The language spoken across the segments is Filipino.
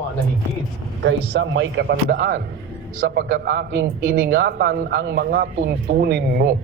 kapwa na higit kaysa may katandaan, sapagkat aking iningatan ang mga tuntunin mo.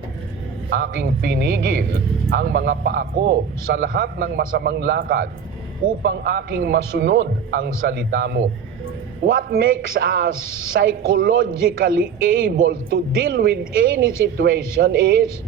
Aking pinigil ang mga paa ko sa lahat ng masamang lakad upang aking masunod ang salita mo. What makes us psychologically able to deal with any situation is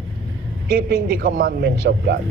keeping the commandments of God.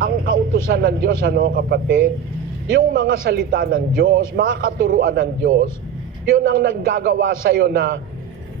Ang kautusan ng Diyos, kapatid, yung mga salita ng Diyos, mga katuruan ng Diyos, yun ang naggagawa sa'yo na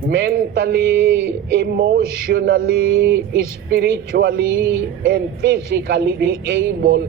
mentally, emotionally, spiritually, and physically be able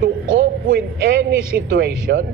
to cope with any situation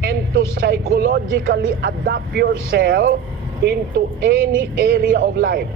and to psychologically adapt yourself into any area of life.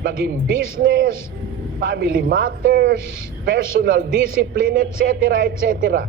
Maging business, family matters, personal discipline, etc., etc.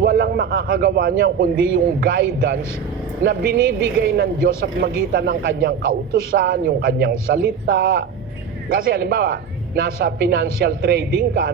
Walang makakagawa niyan kundi yung guidance na binibigay ng Diyos sa magitan ng kanyang kautusan, yung kanyang salita. Kasi halimbawa, nasa financial trading ka,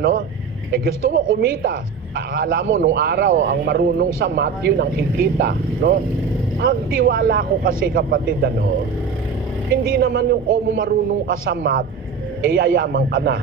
gusto mo kumita. Akala mo nung araw, ang marunong sa math, yun ang kikita, Ang tiwala ko kasi, kapatid, hindi naman yung marunong ka sa math, yayaman ka na.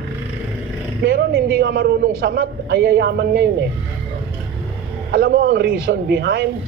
Meron hindi nga marunong sa math, yayaman ngayon Alam mo ang reason behind?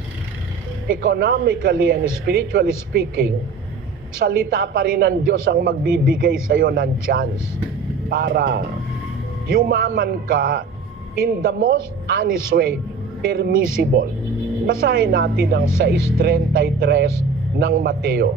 Economically and spiritually speaking, salita pa rin ng Diyos ang magbibigay sa'yo ng chance para yumaman ka in the most honest way, permissible. Basahin natin ang 6:33 ng Mateo.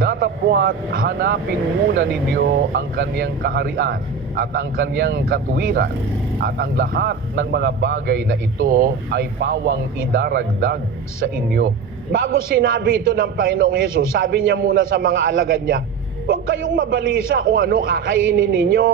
Datapwat hanapin muna ninyo ang kanyang kaharian at ang kanyang katuwiran, at ang lahat ng mga bagay na ito ay pawang idaragdag sa inyo. Bago sinabi ito ng Panginoong Hesus, sabi niya muna sa mga alagad niya, huwag kayong mabalisa kung ano kakainin ninyo,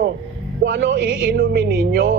kung ano iinumin ninyo,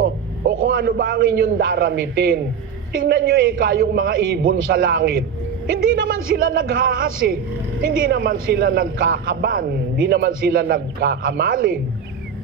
o kung ano ba ang inyong daramitin. Tingnan nyo yung mga ibon sa langit. Hindi naman sila naghahasik, hindi naman sila nagkakaban, hindi naman sila nagkakamaling.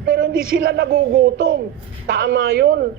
Pero hindi sila nagugutom. Tama yun.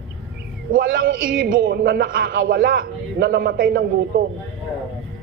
Walang ibon na nakakawala, na namatay ng gutom.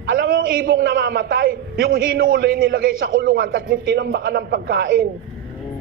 Alam mo ang ibong namamatay? Yung hinuli, nilagay sa kulungan, at tinambakan ng pagkain.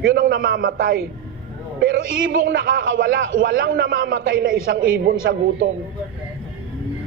Yun ang namamatay. Pero ibong nakakawala, walang namamatay na isang ibon sa gutom.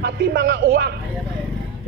Pati mga uwak,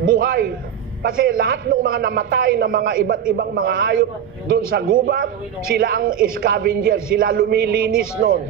buhay. Kasi lahat ng mga namatay na mga iba't ibang mga hayop doon sa gubat, sila ang scavenger, sila lumilinis noon.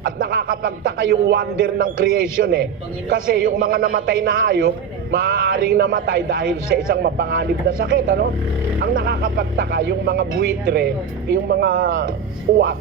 At nakakapagtaka yung wonder ng creation Kasi yung mga namatay na hayop, maaaring namatay dahil sa isang mapanganib na sakit, Ang nakakapagtaka, yung mga buitre, yung mga uwak,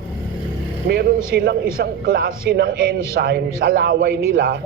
meron silang isang klase ng enzyme sa laway nila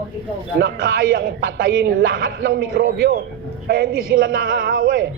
na kayang patayin lahat ng mikrobyo. Kaya hindi sila nahahawa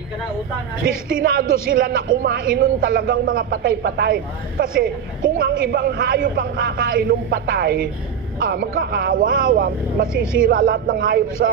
Destinado sila na kumain nun talagang mga patay-patay. Kasi kung ang ibang hayop ang kakain ng patay, magkakahawa-hawa, masisira lahat ng hayop sa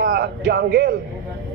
jungle.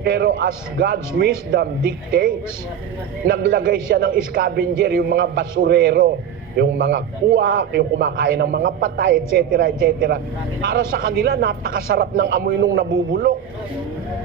Pero as God's wisdom dictates, naglagay siya ng scavenger, yung mga basurero, yung mga kuwak, yung kumakain ng mga patay, etc., etc. Para sa kanila, napakasarap ng amoy nung nabubulok.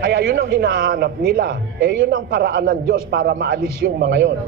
Kaya yun ang hinahanap nila. Yun ang paraan ng Diyos para maalis yung mga yon.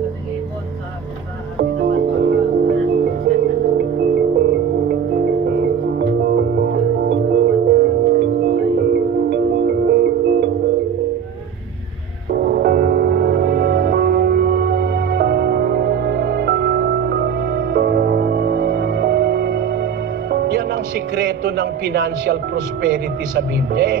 Yan ang sikreto ng financial prosperity sa Biblia.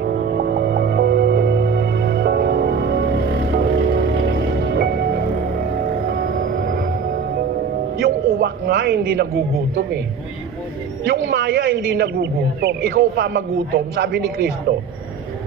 Yung uwak nga hindi nagugutom Yung maya hindi nagugutom. Ikaw pa magutom, sabi ni Kristo.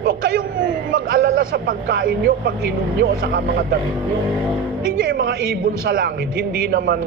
Huwag kayong mag-alala sa pagkain nyo, pag-inom nyo, o saka mga damit nyo. Hindi yung mga ibon sa langit, hindi naman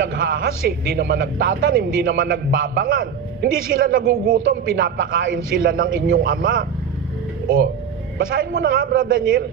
naghahasik, hindi naman nagtatanim, hindi naman nagbabangan. Hindi sila nagugutom, pinapakain sila ng inyong ama. Basahin mo na nga, Brother Daniel.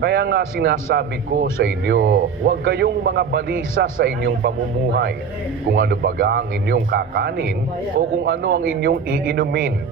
Kaya nga sinasabi ko sa inyo, huwag kayong mga balisa sa inyong pamumuhay, kung ano baga ang inyong kakanin o kung ano ang inyong iinumin,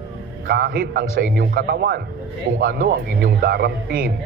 kahit ang sa inyong katawan, kung ano ang inyong darampin.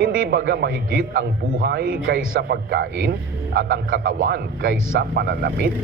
Hindi baga mahigit ang buhay kaysa pagkain at ang katawan kaysa pananamit?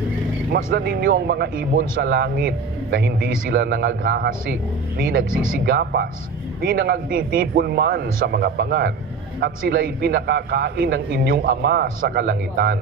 Masdan ninyo ang mga ibon sa langit na hindi sila nangaghahasik, ni nagsisigapas, ni nangagtitipon man sa mga bangan, at sila'y pinakakain ng inyong Ama sa kalangitan.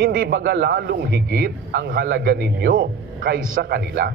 Hindi baga lalong higit ang halaga ninyo kaysa kanila?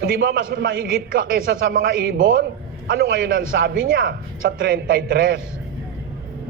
Hindi ba mas mahigit ka kaysa sa mga ibon? Ano ngayon ang sabi niya sa 33?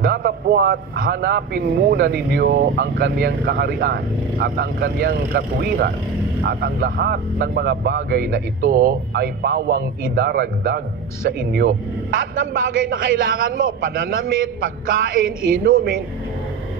Datapwat hanapin muna ninyo ang kaniyang kaharian at ang kaniyang katuwiran, at ang lahat ng mga bagay na ito ay pawang idaragdag sa inyo. At ng bagay na kailangan mo, pananamit, pagkain, inumin,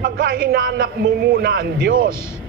pagka hinanap mo muna ang Diyos.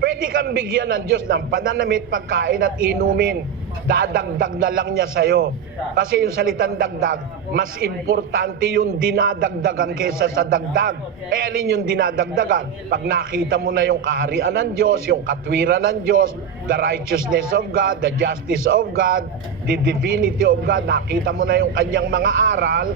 Pwede kang bigyan ng Diyos ng pananamit, pagkain at inumin. Dadagdag na lang niya sa'yo. Kasi yung salitang dagdag, mas importante yung dinadagdagan kaysa sa dagdag. Eh, alin yung dinadagdagan? Pag nakita mo na yung kaharian ng Diyos, yung katwiran ng Diyos, the righteousness of God, the justice of God, the divinity of God, nakita mo na yung kanyang mga aral,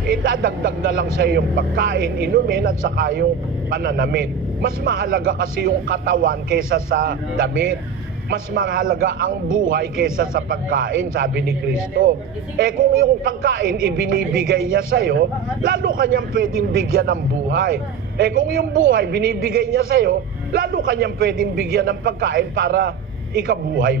idadagdag na lang sa'yo yung pagkain, inumin, at saka yung pananamit. Mas mahalaga kasi yung katawan kaysa sa damit. Mas mahalaga ang buhay kaysa sa pagkain, sabi ni Kristo. Eh kung yung pagkain ibinibigay niya sa'yo, lalo kanyang pwedeng bigyan ng buhay. Eh kung yung buhay binibigay niya sa'yo, lalo kanyang pwedeng bigyan ng pagkain para ikabuhay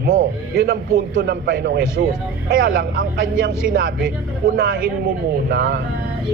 mo. Yun ang punto ng Panginoong Hesus. Kaya lang, ang kanyang sinabi, unahin mo muna,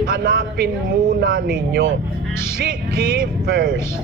hanapin muna ninyo, seek ye first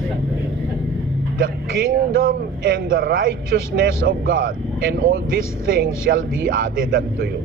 the kingdom and the righteousness of God, and all these things shall be added unto you.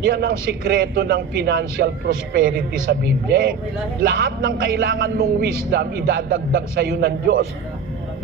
Yan ang sikreto ng financial prosperity sa Biblia. Lahat ng kailangan mong wisdom, idadagdag sa iyo ng Diyos.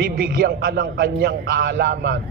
Bibigyan ka ng kanyang kaalaman.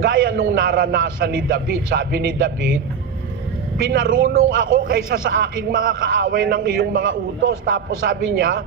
Gaya nung naranasan ni David, sabi ni David, pinarunong ako kaysa sa aking mga kaaway ng iyong mga utos. Tapos sabi niya,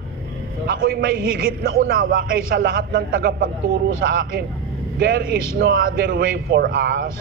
ako'y may higit na unawa kaysa lahat ng tagapagturo sa akin. There is no other way for us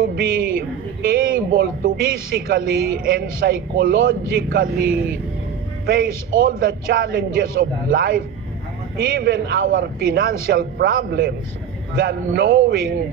to be able to physically and psychologically face all the challenges of life, even our financial problems, than knowing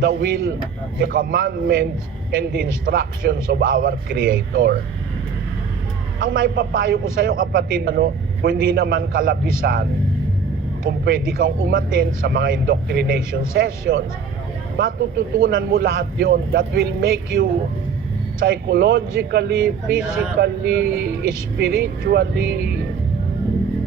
the will, the commandments, and the instructions of our Creator. Ang may papayo ko sa iyo, kapatid, kung hindi naman kalabisan, kung pwede kang umattend sa mga indoctrination sessions, matututunan mo lahat yon that will make you psychologically, physically, spiritually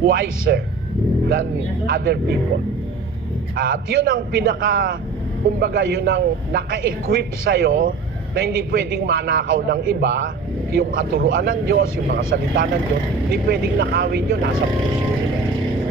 wiser than other people. At yun ang kumbaga yun ang naka-equip sa'yo na hindi pwedeng manakaw ng iba, yung katuruan ng Diyos, yung mga salita ng Diyos, hindi pwedeng nakawin yun, nasa puso nila.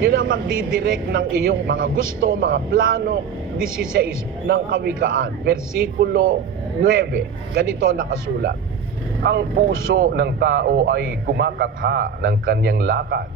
Yun ang magdidirect ng iyong mga gusto, mga plano. 16 ng Kawikaan, versikulo 9. Ganito nakasulat. Ang puso ng tao ay kumakatha ng kanyang lakad,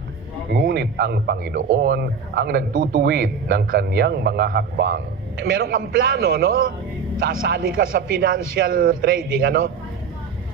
ngunit ang Panginoon ang nagtutuwid ng kanyang mga hakbang. Meron kang plano, no? Sasali ka sa financial trading, ano?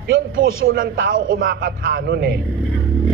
Yung puso ng tao kumakatha nun eh.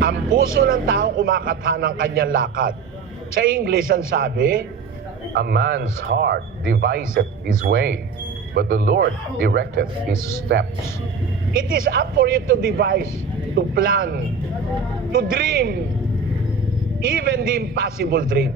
Ang puso ng tao kumakatha ng kanyang lakad. Sa English, ang sabi, A man's heart deviseth his way, but the Lord directeth his steps. it is up for you to devise, to plan, to dream, even the impossible dream.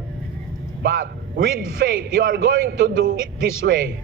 But with faith, you are going to do it this way.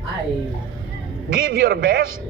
Give your best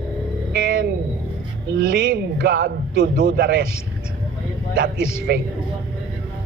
and leave God to do the rest. That is faith.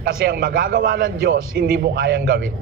Kasi ang magagawa ng Diyos, hindi mo kayang gawin.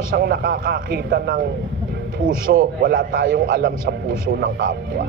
Diyos ang nakakakita ng puso. Wala tayong alam sa puso ng kapwa.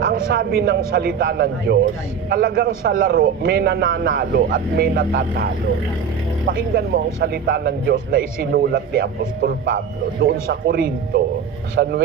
Ang sabi ng salita ng Diyos, talagang sa laro may nananalo at may natatalo. Pakinggan mo ang salita ng Diyos na isinulat ni Apostol Pablo doon sa Corinto, sa 9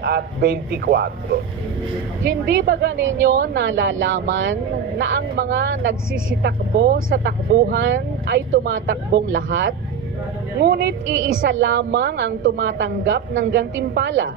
at 24. Hindi ba ninyo nalalaman na ang mga nagsisitakbo sa takbuhan ay tumatakbong lahat? Ngunit iisa lamang ang tumatanggap ng gantimpala.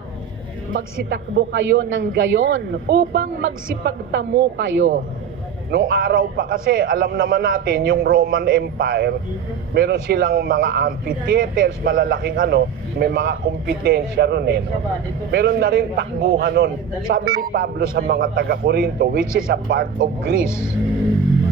Magsitakbo kayo ng gayon upang magsipagtamo kayo. Nung araw pa kasi, alam naman natin, yung Roman Empire, meron silang mga amphitheaters, malalaking may mga kompetensya ron eh. No? Meron na rin takbuhan nun. Sabi ni Pablo sa mga taga-Corinto, which is a part of Greece,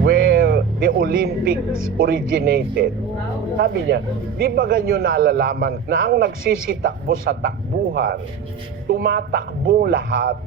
where the Olympics originated. Sabi niya, di ba ganyo nalalaman na ang nagsisitakbo sa takbuhan, tumatakbong lahat,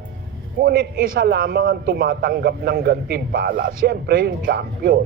ngunit isa lamang ang tumatanggap ng gantimpala. Siyempre, yung champion.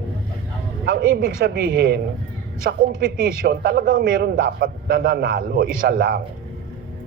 Ang ibig sabihin, sa competition, talagang meron dapat nananalo, isa lang.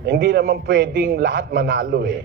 Hindi naman pwedeng lahat manalo eh.